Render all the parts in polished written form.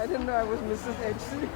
I didn't know I was Mrs. H.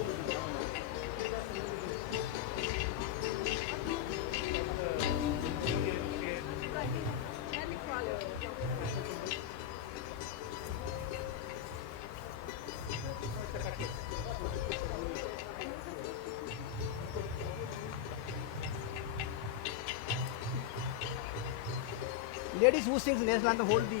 Ladies who sings national anthem hold the.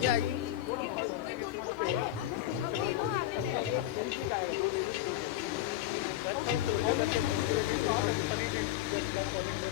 Yeah.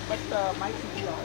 But mic should be on.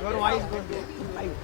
Your voice going to live.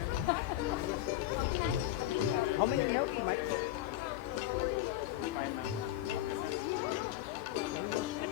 How many you have? Mics?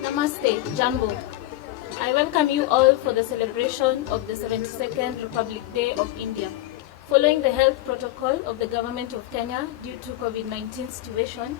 Namaste, Jambo. I welcome you all for the celebration of the 72nd Republic Day of India. Following the health protocol of the Government of Kenya due to COVID-19 situation,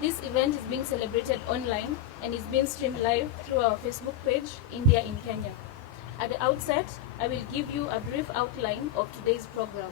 this event is being celebrated online and is being streamed live through our Facebook page, India in Kenya. At the outset, I will give you a brief outline of today's program.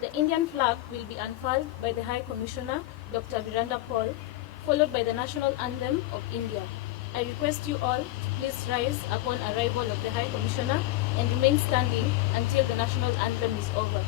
The Indian flag will be unfurled by the High Commissioner, Dr. Virender Paul, followed by the national anthem of India. I request you all to please rise upon arrival of the High Commissioner and remain standing until the national anthem is over.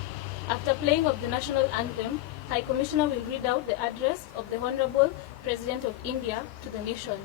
After playing of the national anthem, High Commissioner will read out the address of the Honorable President of India to the nation,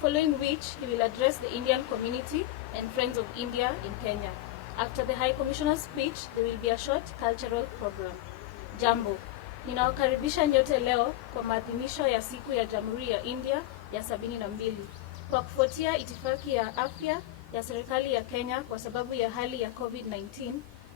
following which he will address the Indian community and friends of India in Kenya. After the High Commissioner's speech, there will be a short cultural program. Jambo, ninawakaribisha nyote leo kwa maadhimisho ya siku ya Jamhuri ya India ya 72. Kwa kufuatia itifaki ya afya ya serikali ya Kenya kwa sababu ya hali ya COVID-19,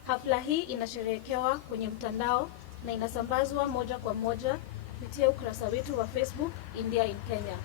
hafla hii inasherehekewa kwenye mtandao na inasambazwa moja kwa moja kupitia ukurasa wetu wa Facebook India in Kenya.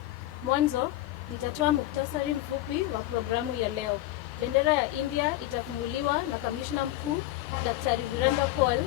Mwanzo, nitatoa muktasari mfupi wa programu ya leo. Bendera ya India itafunguliwa na Kamishna Mkuu Daktari Virender Paul,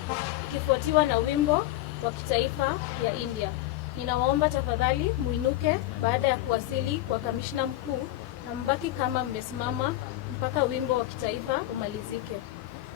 ikifuatiwa na wimbo wa kitaifa ya India. Ninawaomba tafadhali muinuke baada ya kuwasili kwa Kamishna Mkuu na mbaki kama mmesimama mpaka wimbo wa kitaifa umalizike.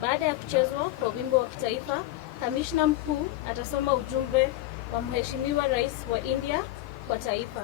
Baada ya kuchezwa kwa wimbo wa kitaifa, Kamishna Mkuu atasoma ujumbe wa Mheshimiwa Rais wa India kwa taifa.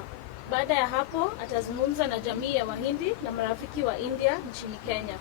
Baada ya hapo, atazungumza na jamii ya Wahindi na marafiki wa India nchini Kenya.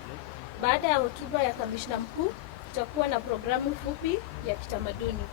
Baada ya hotuba ya Kamishna Mkuu, tutakuwa na programu fupi ya kitamaduni.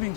coming.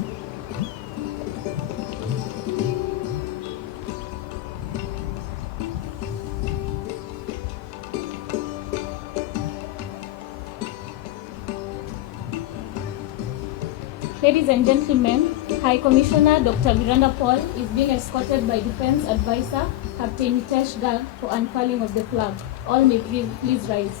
Ladies and gentlemen, High Commissioner Dr. Miranda Paul is being escorted by Defense Advisor Captain Nitesh Garg for unfurling of the flag. All may please rise.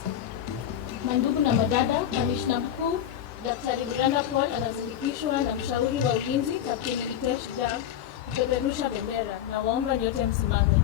Mandugu na madada, Kamishna Mkuu Daktari Miranda Paul anasindikishwa na mshauri wa ulinzi Captain Nitesh Garg kupeperusha bendera, na waomba nyote msimame.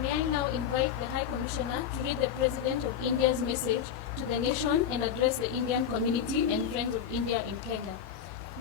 May I now invite the High Commissioner to read the President of India's message to the nation and address the Indian community and friends of India in Kenya.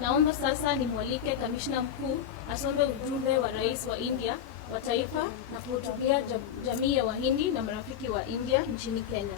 Naomba sasa nimwalike Kamishna Mkuu asome ujumbe wa Rais wa India wa taifa na kuhutubia jamii ya Wahindi na marafiki wa India nchini Kenya.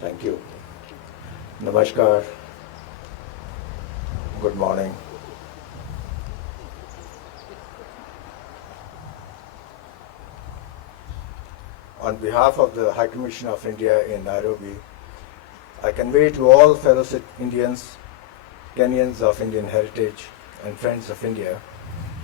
Thank you. Namaskar. Good morning. On behalf of the High Commission of India in Nairobi, I convey to all fellow Indians, Kenyans of Indian heritage, and friends of India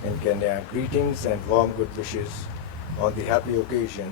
in Kenya greetings and warm good wishes on the happy occasion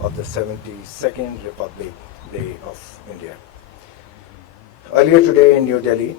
of the 72nd Republic Day of India. Earlier today in New Delhi,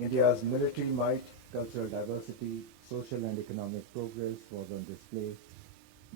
India's military might, cultural diversity, social and economic progress was on display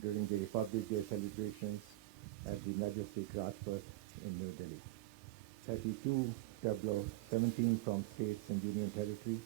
during the Republic Day celebrations at the majestic Rajpath in New Delhi. 32 tableaux, 17 from states and union territory,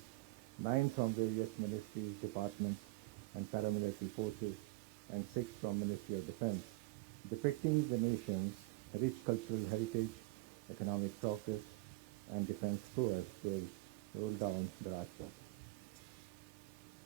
9 from various ministries, departments and paramilitary forces, and 6 from Ministry of Defense, depicting the nation's rich cultural heritage, economic progress, and defense prowess will roll down the Rajpath.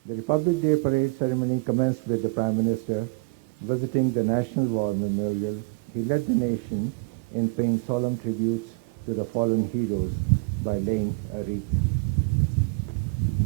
The Republic Day parade ceremony commenced with the Prime Minister visiting the National War Memorial. He led the nation in paying solemn tributes to the fallen heroes by laying a wreath.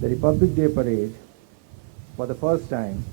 The Republic Day parade, for the first time,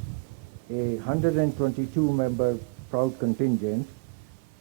a 122-member proud contingent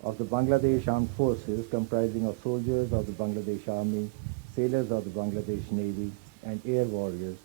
of the Bangladesh Armed Forces, comprising of soldiers of the Bangladesh Army, sailors of the Bangladesh Navy, and air warriors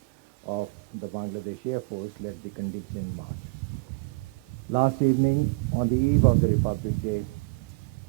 of the Bangladesh Air Force, led the contingent march. Last evening, on the eve of the Republic Day,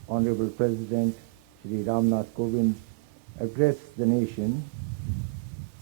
Honorable President Shri Ramnath Kovind addressed the nation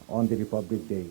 on the Republic Day.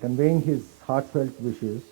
Conveying his heartfelt wishes,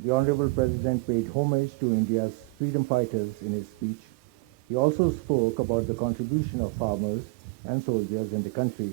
the Honorable President paid homage to India's freedom fighters in his speech. He also spoke about the contribution of farmers and soldiers in the country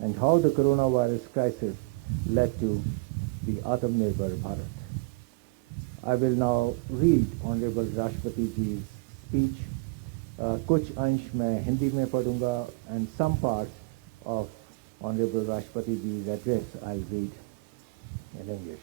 and how the coronavirus crisis led to the Atmanirbhar Bharat. I will now read Honorable Rashtrapati Ji's speech कुछ अंश मैं हिंदी में पढ़ूंगा and some parts of Honorable Rashtrapati Ji's address I'll read in English.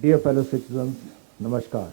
Dear fellow citizens, Namaskar.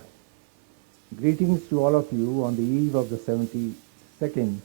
Greetings to all of you on the eve of the 72nd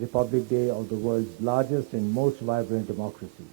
Republic Day of the world's largest and most vibrant democracy.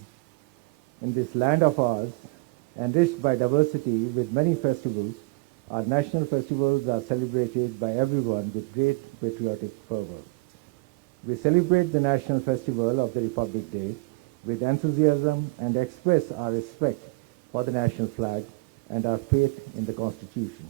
In this land of ours, enriched by diversity with many festivals, our national festivals are celebrated by everyone with great patriotic fervor. We celebrate the National Festival of the Republic Day with enthusiasm and express our respect for the national flag and our faith in the Constitution.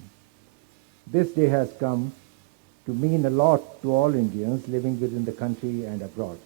This day has come to mean a lot to all Indians living within the country and abroad.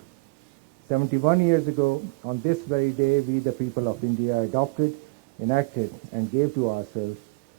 71 years ago, on this very day, we the people of India adopted, enacted, and gave to ourselves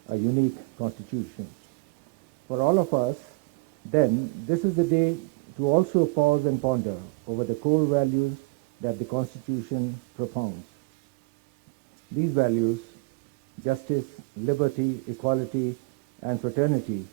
a unique constitution. For all of us, then, this is the day to also pause and ponder over the core values that the Constitution propounds. These values, justice, liberty, equality, and fraternity,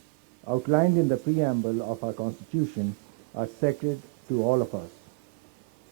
outlined in the preamble of our Constitution, are sacred to all of us.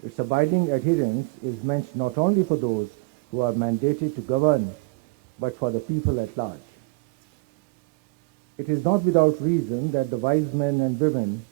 Its abiding adherence is meant not only for those who are mandated to govern, but for the people at large. It is not without reason that the wise men and women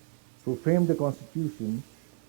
who framed the Constitution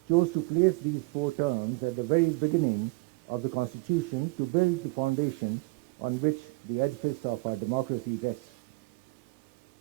chose to place these 4 terms at the very beginning of the Constitution to build the foundation on which the edifice of our democracy rests.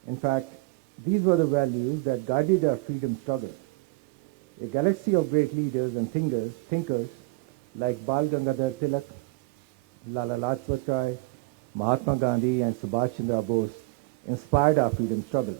In fact, these were the values that guided our freedom struggle. A galaxy of great leaders and thinkers like Bal Gangadhar Tilak, Lala Lajpat Rai, Mahatma Gandhi, and Subhash Chandra Bose inspired our freedom struggle.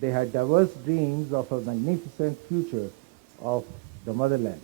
They had diverse dreams of a magnificent future of the motherland.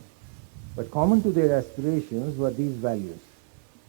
But common to their aspirations were these values: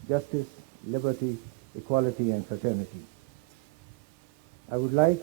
justice, liberty, equality, and fraternity. I would like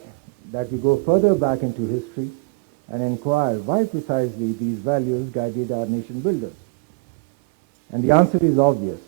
that we go further back into history and inquire why precisely these values guided our nation builders. And the answer is obvious.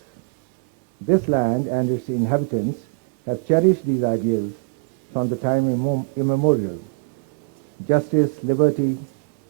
This land and its inhabitants have cherished these ideals from the time immemorial. Justice, liberty,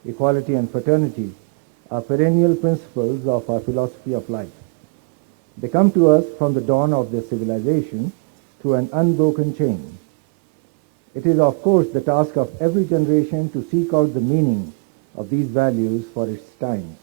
equality, and fraternity are perennial principles of our philosophy of life. They come to us from the dawn of their civilization through an unbroken chain. It is, of course, the task of every generation to seek out the meaning of these values for its times.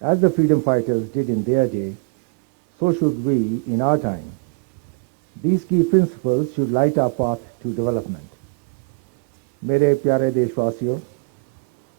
As the freedom fighters did in their day, so should we in our time. These key principles should light our path to development. मेरे प्यारे देशवासियों,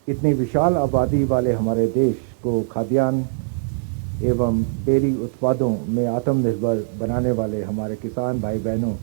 इतनी विशाल आबादी वाले हमारे देश को खाद्यान्न एवं डेयरी उत्पादों में आत्मनिर्भर बनाने वाले हमारे किसान भाई बहनों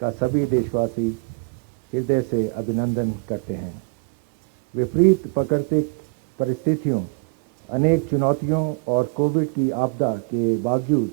का सभी देशवासी हृदय से अभिनंदन करते हैं। विपरीत प्राकृतिक परिस्थितियों, अनेक चुनौतियों और कोविड की आपदा के बावजूद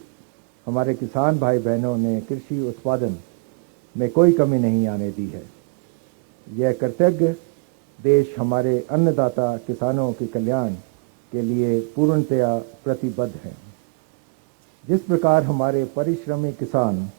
हमारे किसान भाई बहनों ने कृषि उत्पादन में कोई कमी नहीं आने दी है। यह कृतज्ञ देश हमारे अन्नदाता किसानों के कल्याण के लिए पूर्णतया प्रतिबद्ध है। जिस प्रकार हमारे परिश्रमी किसान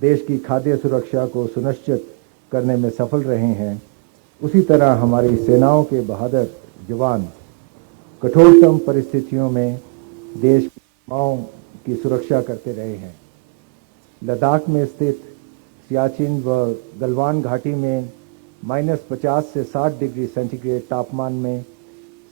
देश की खाद्य सुरक्षा को सुनिश्चित करने में सफल रहे हैं, उसी तरह हमारी सेनाओं के बहादुर जवान कठोरतम परिस्थितियों में देश की सीमाओं की सुरक्षा करते रहे हैं। लद्दाख में स्थित सियाचिन व गलवान घाटी में -50 से 60 डिग्री सेंटीग्रेड तापमान में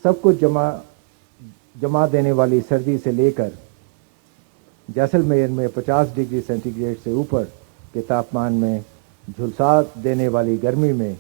सबको जमा देने वाली सर्दी से लेकर जैसलमेर में 50 डिग्री सेंटीग्रेड से ऊपर के तापमान में झुलसा देने वाली गर्मी में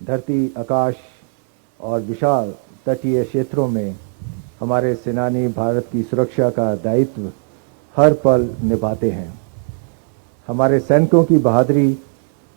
धरती, आकाश और विशाल तटीय क्षेत्रों में हमारे सेनानी भारत की सुरक्षा का दायित्व हर पल निभाते हैं। हमारे सैनिकों की बहादुरी,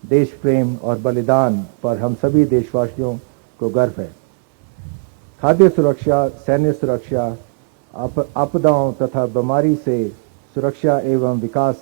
देश प्रेम और बलिदान पर हम सभी देशवासियों को गर्व है। खाद्य सुरक्षा, सैन्य सुरक्षा, आपदाओं तथा बीमारी से सुरक्षा एवं विकास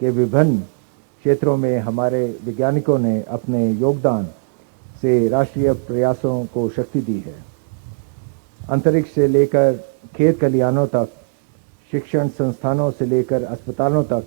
के विभिन्न क्षेत्रों में हमारे वैज्ञानिकों ने अपने योगदान से राष्ट्रीय प्रयासों को शक्ति दी है। अंतरिक्ष से लेकर खेत खलिहानों तक, शिक्षण संस्थानों से लेकर अस्पतालों तक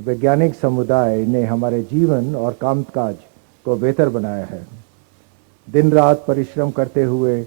वैज्ञानिक समुदाय ने हमारे जीवन और कामकाज को बेहतर बनाया है। दिन रात परिश्रम करते हुए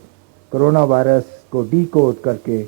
कोरोना वायरस को डीकोड करके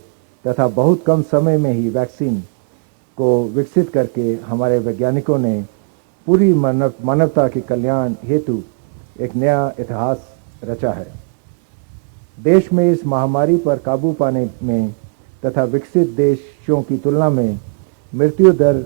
तथा बहुत कम समय में ही वैक्सीन को विकसित करके हमारे वैज्ञानिकों ने पूरी मानवता के कल्याण हेतु एक नया इतिहास रचा है। देश में इस महामारी पर काबू पाने में तथा विकसित देशों की तुलना में मृत्यु दर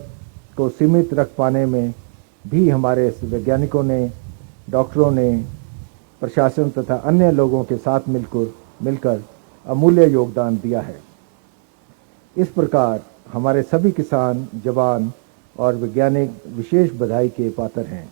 को सीमित रख पाने में भी हमारे वैज्ञानिकों ने, डॉक्टरों ने, प्रशासन तथा अन्य लोगों के साथ मिलकर अमूल्य योगदान दिया है। इस प्रकार हमारे सभी किसान, जवान और वैज्ञानिक विशेष बधाई के पात्र हैं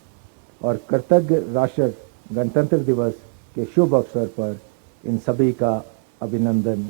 और कृतज्ञ राष्ट्र गणतंत्र दिवस के शुभ अवसर पर इन सभी का अभिनंदन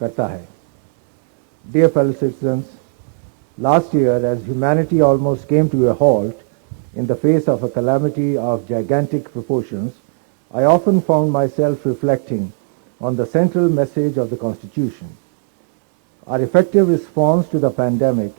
करता है। Dear fellow citizens, last year as humanity almost came to a halt in the face of a calamity of gigantic proportions, I often found myself reflecting on the central message of the Constitution. Our effective response to the pandemic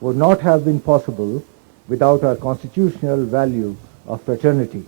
would not have been possible without our constitutional value of fraternity.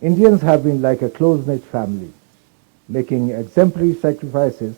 Indians have been like a close-knit family, making exemplary sacrifices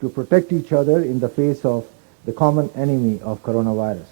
to protect each other in the face of the common enemy of coronavirus.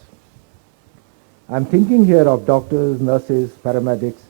I'm thinking here of doctors, nurses, paramedics,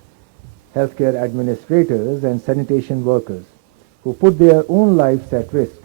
healthcare administrators, and sanitation workers who put their own lives at risk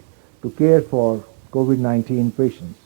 to care for COVID-19 patients.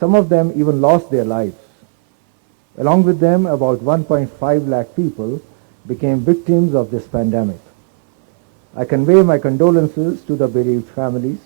Some of them even lost their lives. Along with them, about 1.5 lakh people became victims of this pandemic. I convey my condolences to the bereaved families.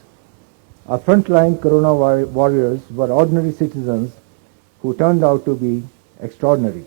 Our frontline corona warriors were ordinary citizens who turned out to be extraordinary.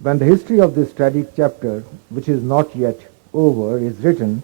When the history of this tragic chapter, which is not yet over, is written,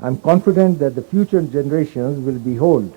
I am confident that the future generations will behold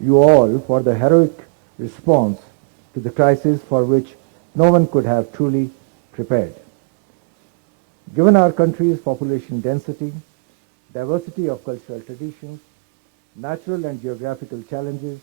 you all for the heroic response to the crisis for which no one could have truly prepared. Given our country's population density, diversity of cultural traditions, natural and geographical challenges,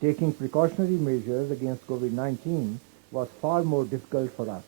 taking precautionary measures against COVID-19 was far more difficult for us.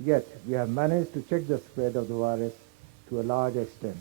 Yet, we have managed to check the spread of the virus to a large extent.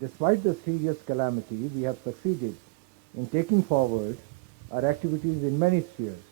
Despite the serious calamity, we have succeeded in taking forward our activities in many spheres.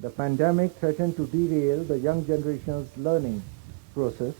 The pandemic threatened to derail the young generation's learning process,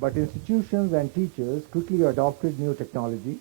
but institutions and teachers quickly adopted new technology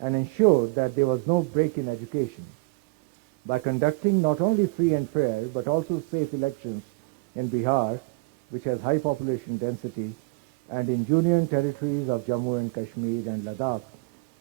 and ensured that there was no break in education. By conducting not only free and fair, but also safe elections in Bihar, which has high population density, and in union territories of Jammu and Kashmir and Ladakh,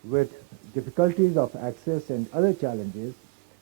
with difficulties of access and other challenges,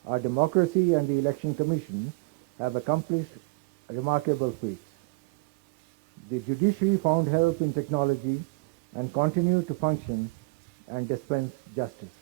our democracy and the Election Commission have accomplished remarkable feats. The judiciary found help in technology and continued to function and dispense justice.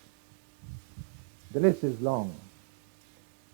The list is long.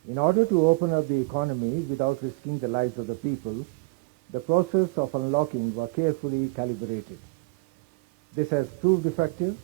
In order to open up the economy without risking the lives of the people, the process of unlocking was carefully calibrated. This has proved effective,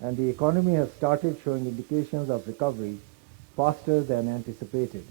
and the economy has started showing indications of recovery faster than anticipated.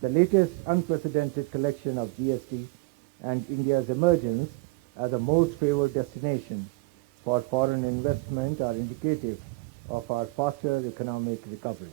The latest unprecedented collection of GST and India's emergence as the most favored destination for foreign investment are indicative of our faster economic recovery.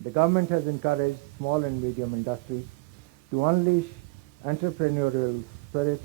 The government has encouraged small and medium industries to unleash entrepreneurial spirit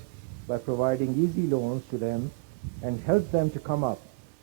by providing easy loans to them and help them to come up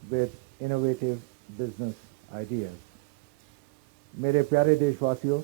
with innovative business ideas. मेरे प्यारे देशवासियों,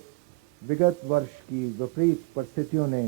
विगत वर्ष की विपरीत परिस्थितियों ने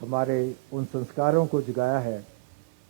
हमारे उन संस्कारों को जगाया है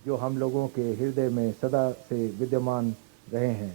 जो हम लोगों के हृदय में सदा से विद्यमान रहे हैं।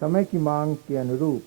समय की मांग के अनुरूप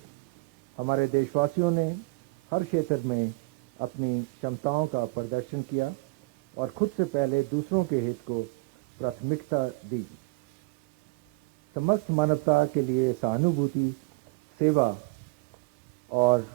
हमारे देशवासियों ने हर क्षेत्र में अपनी क्षमताओं का प्रदर्शन किया और खुद से पहले दूसरों के हित को प्राथमिकता दी। समस्त मानवता के लिए सहानुभूति, सेवा और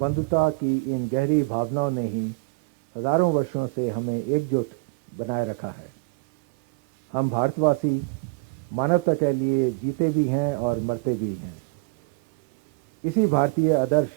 बंधुता की इन गहरी भावनाओं ने ही हजारों वर्षों से हमें एकजुट बनाए रखा है। हम भारतवासी मानवता के लिए जीते भी हैं और मरते भी हैं। इसी भारतीय आदर्श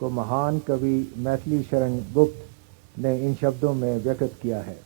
को महान कवि मैथिली शरण गुप्त ने इन शब्दों में व्यक्त किया है।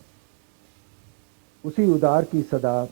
उसी उदार की सदा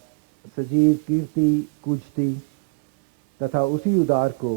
सजीव कीर्ति कूजती तथा उसी उदार को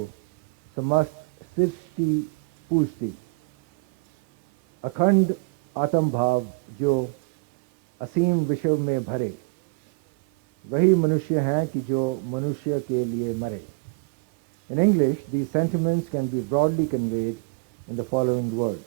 समस्त सृष्टि पूजती। अखंड आत्म भाव जो असीम विश्व में भरे, वही मनुष्य हैं कि जो मनुष्य के लिए मरे। In English, these sentiments can be broadly conveyed in the following words.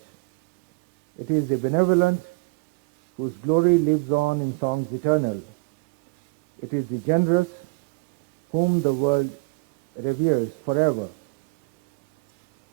It is the benevolent whose glory lives on in songs eternal. It is the generous whom the world reveres forever,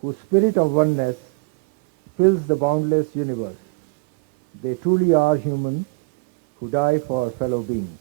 whose spirit of oneness fills the boundless universe. They truly are human who die for fellow beings.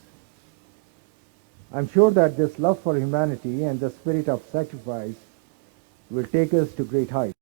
I'm sure that this love for humanity and the spirit of sacrifice will take us to great heights.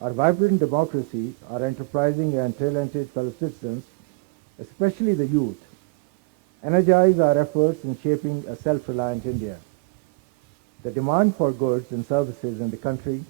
Our vibrant democracy, our enterprising and talented fellow citizens, especially the youth, energize our efforts in shaping a self-reliant India. The demand for goods and services in the country,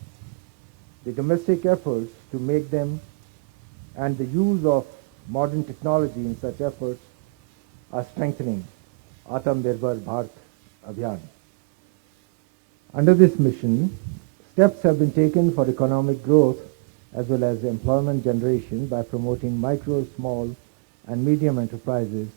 the domestic efforts to make them, and the use of modern technology in such efforts are strengthening Atmanirbhar Bharat Abhiyan. Under this mission, steps have been taken for economic growth as well as employment generation by promoting micro, small, and medium enterprises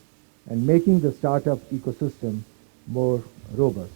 and making the startup ecosystem more robust.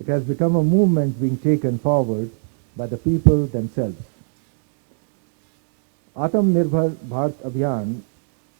It has become a movement being taken forward by the people themselves. Atmanirbhar Bharat Abhiyan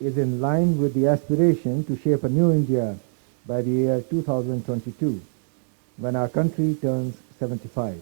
is in line with the aspiration to shape a new India by the year 2022, when our country turns 75.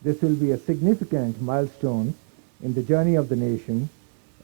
This will be a significant milestone in the journey of the nation,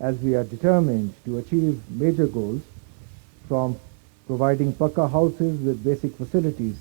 as we are determined to achieve major goals, from providing Pakka houses with basic facilities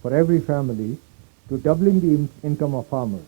for every family to doubling the income of farmers.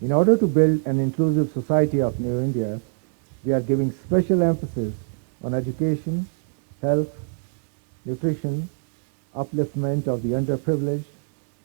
In order to build an inclusive society of New India, we are giving special emphasis on education, health, nutrition, upliftment of the underprivileged,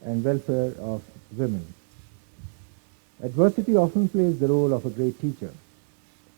and welfare of women. Adversity often plays the role of a great teacher.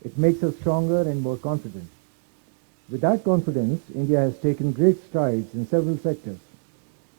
It makes us stronger and more confident. With that confidence, India has taken great strides in several sectors.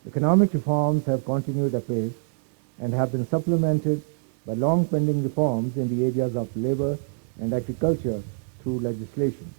Economic reforms have continued apace and have been supplemented by long-pending reforms in the areas of labor and agriculture through legislation.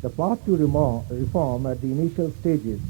The path to reform at the initial stages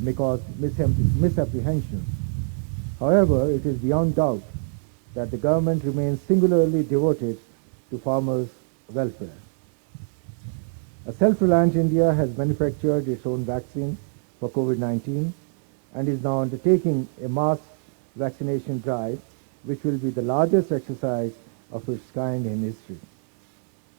may cause misapprehensions. However, it is beyond doubt that the government remains singularly devoted to farmers' welfare. A self-reliant India has manufactured its own vaccine for COVID-19 and is now undertaking a mass vaccination drive, which will be the largest exercise of its kind in history.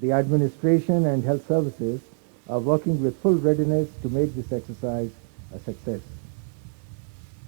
The administration and health services are working with full readiness to make this exercise a success.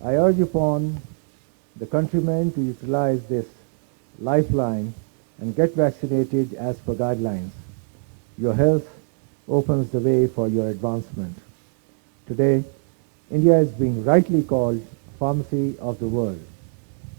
I urge upon the countrymen to utilize this lifeline and get vaccinated as per guidelines. Your health opens the way for your advancement. Today, India is being rightly called pharmacy of the world,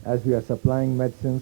as we are supplying medicines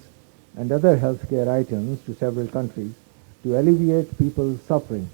and other healthcare items to several countries to alleviate people's suffering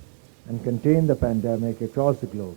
and contain the pandemic across the globe.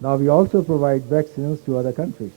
Now we also provide vaccines to other countries.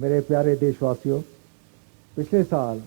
मेरे प्यारे देशवासियों, पिछले साल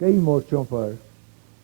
कई मोर्चों पर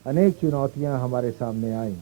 अनेक चुनौतियां हमारे सामने आईं।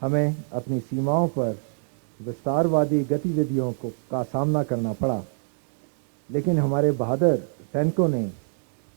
हमें अपनी सीमाओं पर विस्तारवादी गतिविधियों का सामना करना पड़ा, लेकिन हमारे बहादुर सैनिकों ने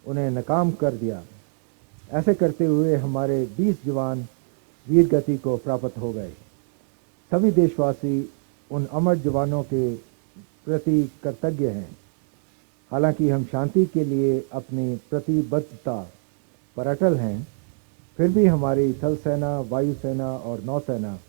उन्हें नाकाम कर दिया। ऐसे करते हुए हमारे 20 जवान वीर गति को प्राप्त हो गए। सभी देशवासी उन अमर जवानों के प्रति कृतज्ञ हैं। हालांकि हम शांति के लिए अपनी प्रतिबद्धता पर अटल हैं, फिर भी हमारी थल सेना, वायुसेना और नौसेना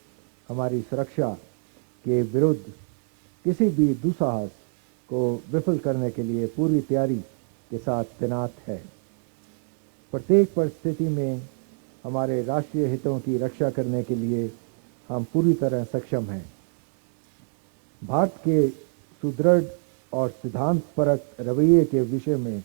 हमारी सुरक्षा के विरुद्ध किसी भी दुस्साहस को विफल करने के लिए पूरी तैयारी के साथ तैनात है। प्रत्येक परिस्थिति में हमारे राष्ट्रीय हितों की रक्षा करने के लिए हम पूरी तरह सक्षम हैं। भारत के सुदृढ़ और सिद्धांतपरक रवैये के विषय में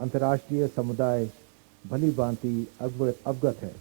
अंतर्राष्ट्रीय समुदाय भली भांति अवगत है।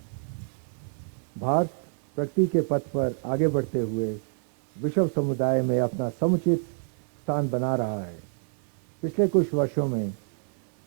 भारत प्रगति के पथ पर आगे बढ़ते हुए विश्व समुदाय में अपना समुचित स्थान बना रहा है। पिछले कुछ वर्षों में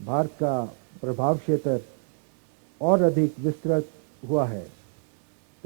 भारत का प्रभाव क्षेत्र और अधिक विस्तृत हुआ है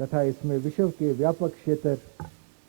तथा इसमें विश्व के व्यापक क्षेत्र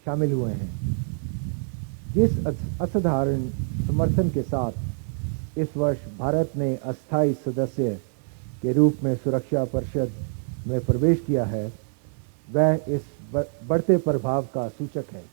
शामिल हुए हैं। जिस असाधारण समर्थन के साथ इस वर्ष भारत ने अस्थायी सदस्य के रूप में सुरक्षा परिषद में प्रवेश किया है, वह इस बढ़ते प्रभाव का सूचक है।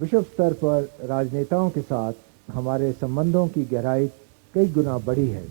विश्व स्तर पर राजनेताओं के साथ हमारे संबंधों की गहराई कई गुना बढ़ी है।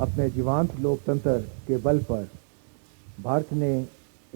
अपने जीवंत लोकतंत्र के बल पर भारत ने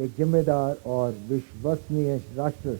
एक जिम्मेदार और विश्वसनीय राष्ट्र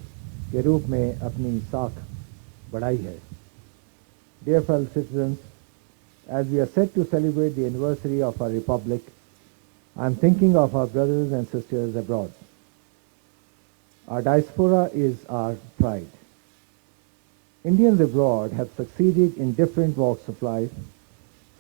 के रूप में अपनी साख बढ़ाई है। Dear fellow citizens, as we are set to celebrate the anniversary of our republic, I am thinking of our brothers and sisters abroad. Our diaspora is our pride. Indians abroad have succeeded in different walks of life,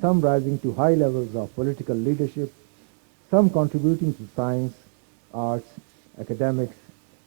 some rising to high levels of political leadership, some contributing to science, arts, academics,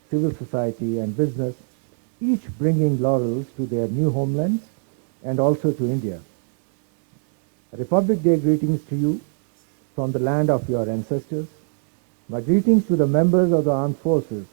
civil society and business, each bringing laurels to their new homelands and also to India. Republic Day greetings to you from the land of your ancestors. My greetings to the members of the armed forces,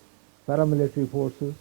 paramilitary forces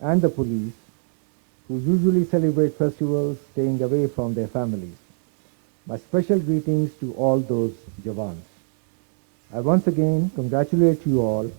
and the police who usually celebrate festivals staying away from their families. My special greetings to all those Jawans. I once again congratulate you all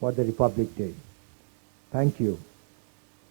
for the Republic Day. Thank you.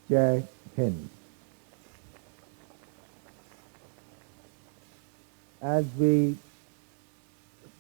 Jai Hind. As we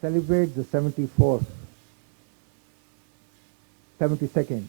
celebrate the 72nd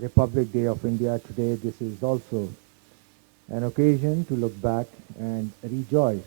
Republic Day of India today, this is also an occasion to look back and rejoice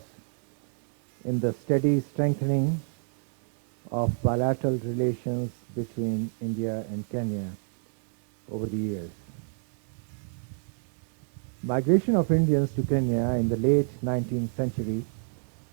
in the steady strengthening of bilateral relations between India and Kenya over the years. Migration of Indians to Kenya in the late 19th century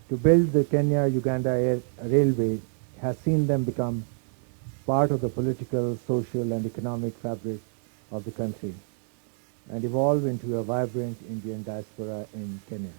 to build the Kenya-Uganda Railway has seen them become part of the political, social and economic fabric of the country and evolve into a vibrant Indian diaspora in Kenya.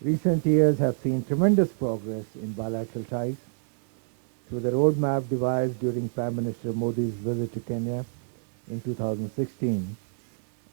Recent years have seen tremendous progress in bilateral ties through the roadmap devised during Prime Minister Modi's visit to Kenya in 2016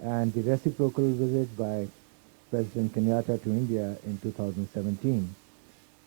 and the reciprocal visit by President Kenyatta to India in 2017,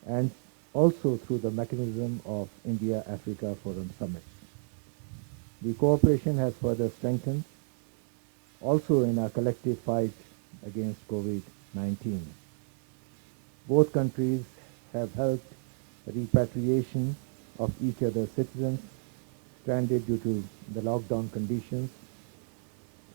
and also through the mechanism of India-Africa Forum Summits. The cooperation has further strengthened also in our collective fight against COVID-19. Both countries have helped repatriation of each other's citizens stranded due to the lockdown conditions.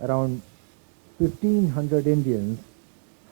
Around 1,500 Indians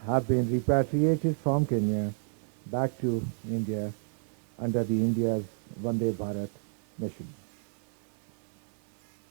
have been repatriated from Kenya back to India under the India's Vande Bharat mission.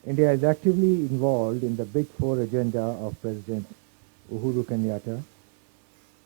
India is actively involved in the Big Four agenda of President Uhuru Kenyatta.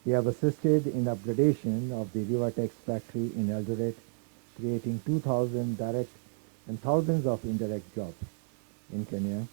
We have assisted in upgradation of the Rivatex factory in Eldoret, creating 2,000 direct and thousands of indirect jobs in Kenya.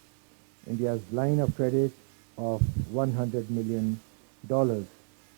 India's line of credit of $100 million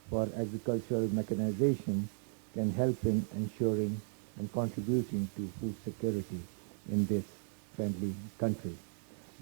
for agricultural mechanization can help in ensuring and contributing to food security in this friendly country.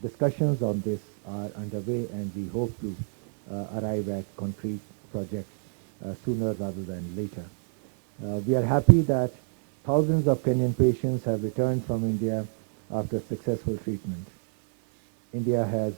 Discussions on this are underway and we hope to arrive at concrete projects sooner rather than later. We are happy that thousands of Kenyan patients have returned from India after successful treatment. India has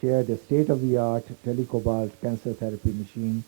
shared a state-of-the-art telecobalt cancer therapy machine,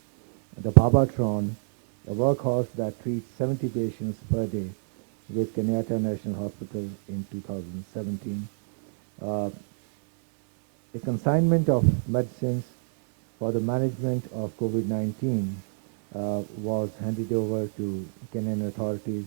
the Babatron, a workhorse that treats 70 patients per day with Kenyatta National Hospital in 2017. A consignment of medicines for the management of COVID-19 was handed over to Kenyan authorities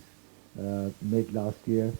mid last year,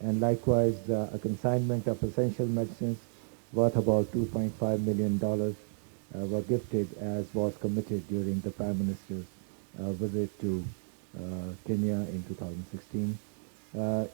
and likewise a consignment of essential medicines worth about $2.5 million were gifted, as was committed during the Prime Minister's visit to Kenya in 2016.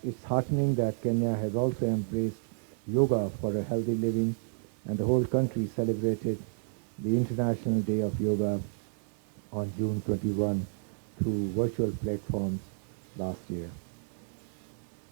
It's heartening that Kenya has also embraced yoga for a healthy living, and the whole country celebrated the International Day of Yoga on June 21 through virtual platforms last year.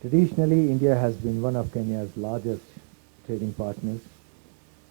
Traditionally, India has been one of Kenya's largest trading partners.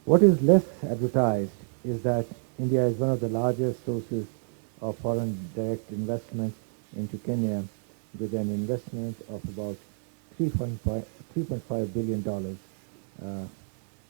What is less advertised is that India is one of the largest sources of foreign direct investment into Kenya, with an investment of about $3.5 billion.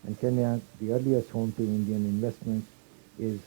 And Kenya, the earliest home to Indian investment, is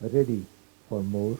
ready for more.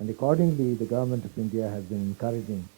And accordingly, the government of India has been encouraging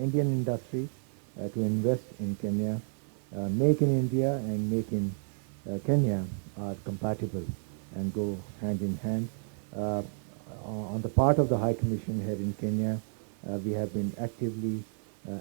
Indian industry to invest in Kenya. Make in India and Make in Kenya are compatible and go hand in hand. On the part of the High Commission here in Kenya, we have been actively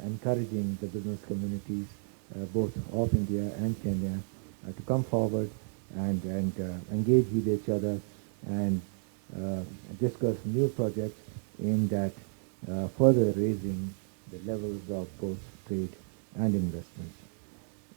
encouraging the business communities, both of India and Kenya, to come forward and engage with each other and discuss new projects aimed at further raising the levels of both trade and investment.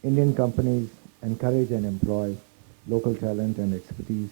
Indian companies encourage and employ local talent and expertise.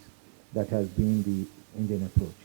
That has been the Indian approach.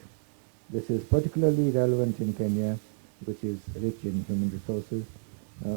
This is particularly relevant in Kenya, which is rich in human resources.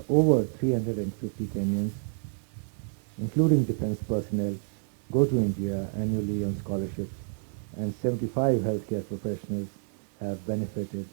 Over 350 Kenyans, including defense personnel, go to India annually on scholarships, and 75 healthcare professionals have benefited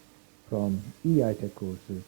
from e-ITech courses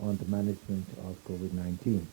on the management of COVID-19.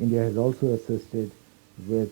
India has also assisted with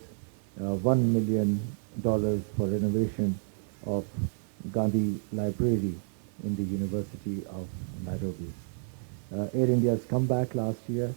$1 million for renovation of Gandhi Library in the University of Nairobi. Air India's comeback last year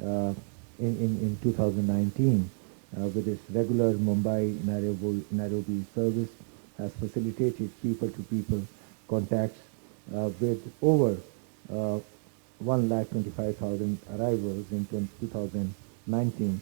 in 2019 with its regular Mumbai-Nairobi service has facilitated people-to-people contacts with over 125,000 arrivals in 2019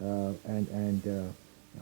and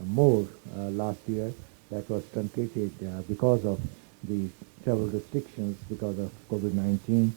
more last year. That was truncated because of the travel restrictions because of COVID-19.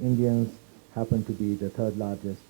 Indians happen to be the third largest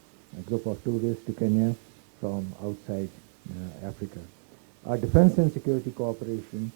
group of tourists to Kenya from outside Africa. Our defense and security cooperation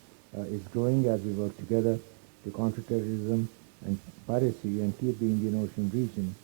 is growing as we work together to counter terrorism and piracy and keep the Indian Ocean region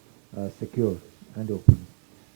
secure and open.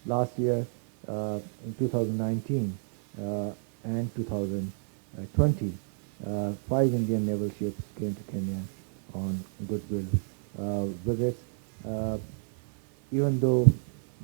Last year, in 2019 and 2020, 5 Indian naval ships came to Kenya on goodwill visits. Even though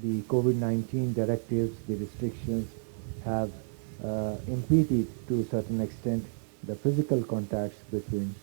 the COVID-19 directives, the restrictions have impeded to a certain extent the physical contacts between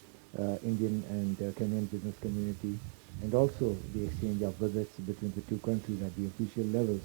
Indian and Kenyan business community, and also the exchange of visits between the two countries at the official levels.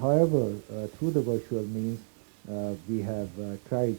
However, through the virtual means, we have tried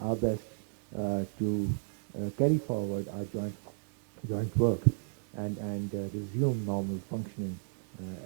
our best to carry forward our joint work and resume normal functioning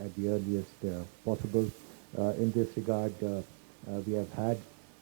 at the earliest possible. In this regard, we have had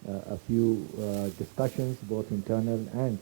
a few discussions, both internal and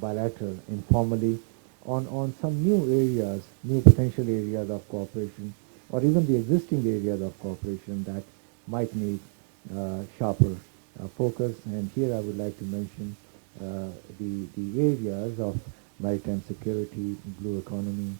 bilateral, informally, on some new areas, new potential areas of cooperation, or even the existing areas of cooperation that might need sharper focus. And here I would like to mention the areas of maritime security, blue economy,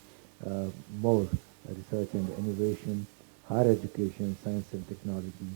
more research and innovation, higher education, science and technology,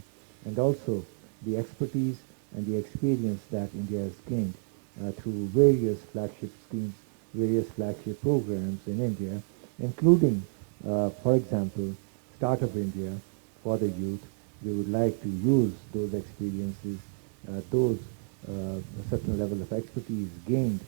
and also the expertise and the experience that India has gained through various flagship schemes, various flagship programs in India, including, for example, Startup India for the youth. We would like to use those experiences, those certain level of expertise gained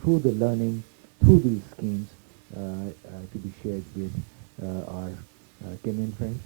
through the learning, through these schemes, to be shared with our Kenyan friends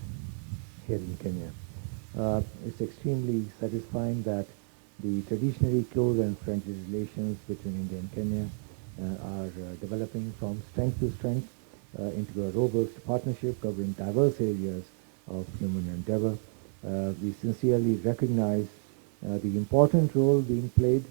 here in Kenya. It's extremely satisfying that the traditionally close and friendly relations between India and Kenya are developing from strength to strength into a robust partnership covering diverse areas of human endeavor. We sincerely recognize the important role being played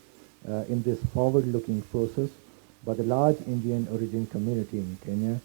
in this forward-looking process by the large Indian origin community in Kenya,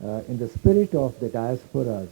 In the spirit of the diaspora's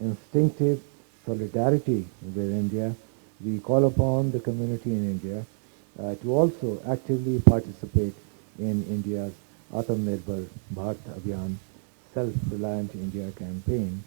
instinctive solidarity with India, we call upon the community in India to also actively participate in India's Atmanirbhar Bharat Abhiyan Self-Reliant India campaign,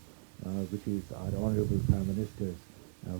which is our Honorable Prime Minister's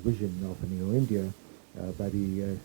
vision of a new India by the year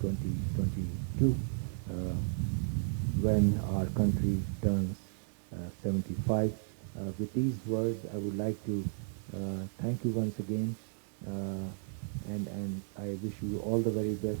2022, when our country turns 75. With these words, I would like to thank you once again, and I wish you all the very best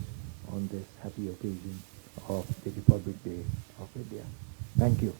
on this happy occasion of the Republic Day of India. Thank you.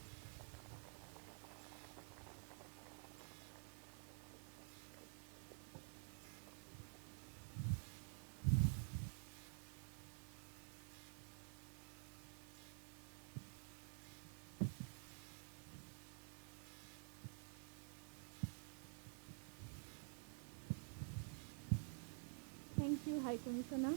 Thank you, High Commissioner.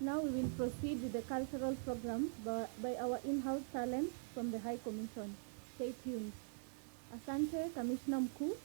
Now we will proceed with the cultural program by our in-house talent from the High Commission. Stay tuned. Asante, Kamishna Mkuu.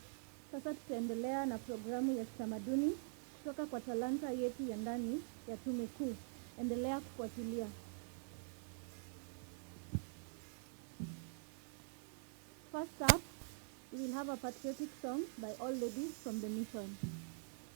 Sasa tutaendelea na programu ya kitamaduni kutoka kwa talanta yetu ya ndani ya Tume Kuu. Endelea kufuatilia. First up, we will have a patriotic song by all ladies from the mission.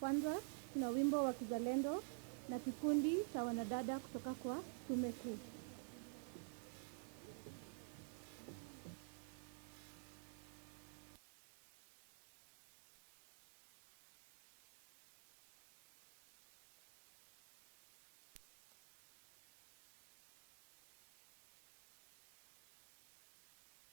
Kwanza, tuna wimbo wa kizalendo na kikundi cha wanadada kutoka kwa Tume Kuu.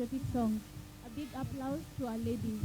patriotic songs. A big applause to our ladies.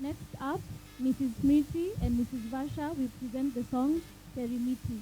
Next up, Mrs. Smriti and Mrs. Vasha will present the song Terimiti.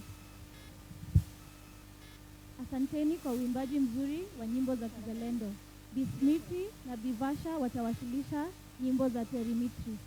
Asanteni kwa uimbaji mzuri wa nyimbo za kizalendo. Bi Smriti na Bi Vasha watawasilisha nyimbo za Terimiti.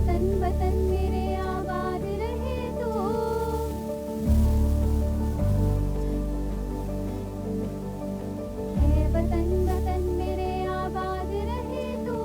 वतन वतन मेरे आबाद रहे तो है वतन वतन मेरे आबाद रहे तो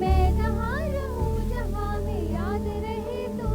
मैं जहाँ रहूँ जहाँ में याद रहे तो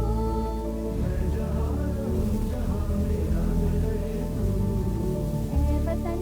है वतन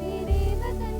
मेरे वतन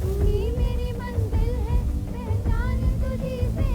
तू ही मेरी मंजिल है पहचान तुझी से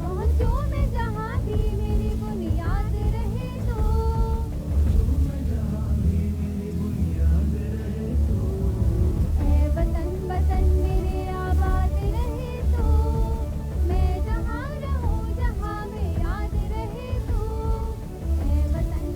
पहुँचो मैं जहाँ भी मेरी बुनियाद रहे तो है वतन वतन मेरे आबाद रहे तो मैं जहाँ रहूँ जहाँ में याद रहे तो है वतन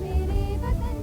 मेरे वतन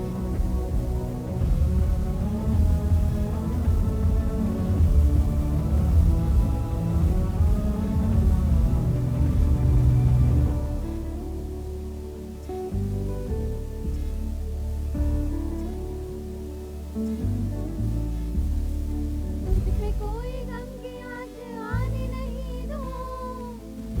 तुझ पे कोई गम की आँच आने नहीं दूँ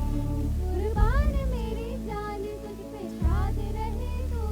कुर्बान मेरी जान तुझ पे शाद रहे तो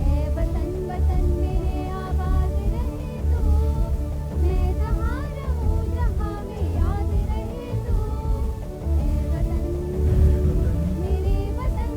है वतन वतन मेरे आबाद रहे तो मैं जहाँ रहूँ जहाँ में याद रहे तो है वतन मेरे वतन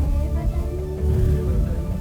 है वतन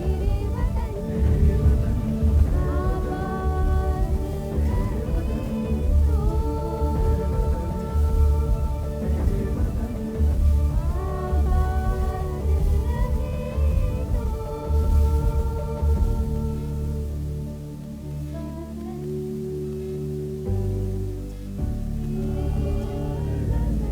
मेरे वतन आबाद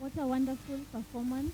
What a wonderful performance.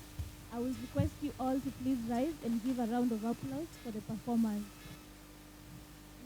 I will request you all to please rise and give a round of applause for the performance.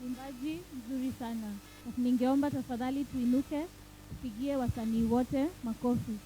Uimbaji mzuri sana. Na ningeomba tafadhali tuinuke, tupigie wasanii wote makofi.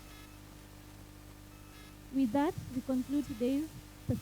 With that, we conclude today's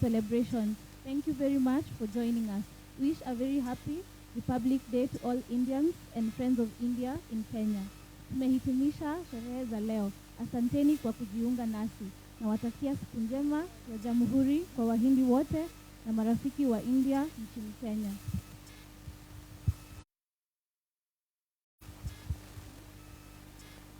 celebration. Thank you very much for joining us. Wish a very happy Republic Day to all Indians and friends of India in Kenya. Tumehitimisha sherehe za leo. Asanteni kwa kujiunga nasi. Nawatakia siku njema ya Jamhuri kwa Wahindi wote na marafiki wa India nchini Kenya.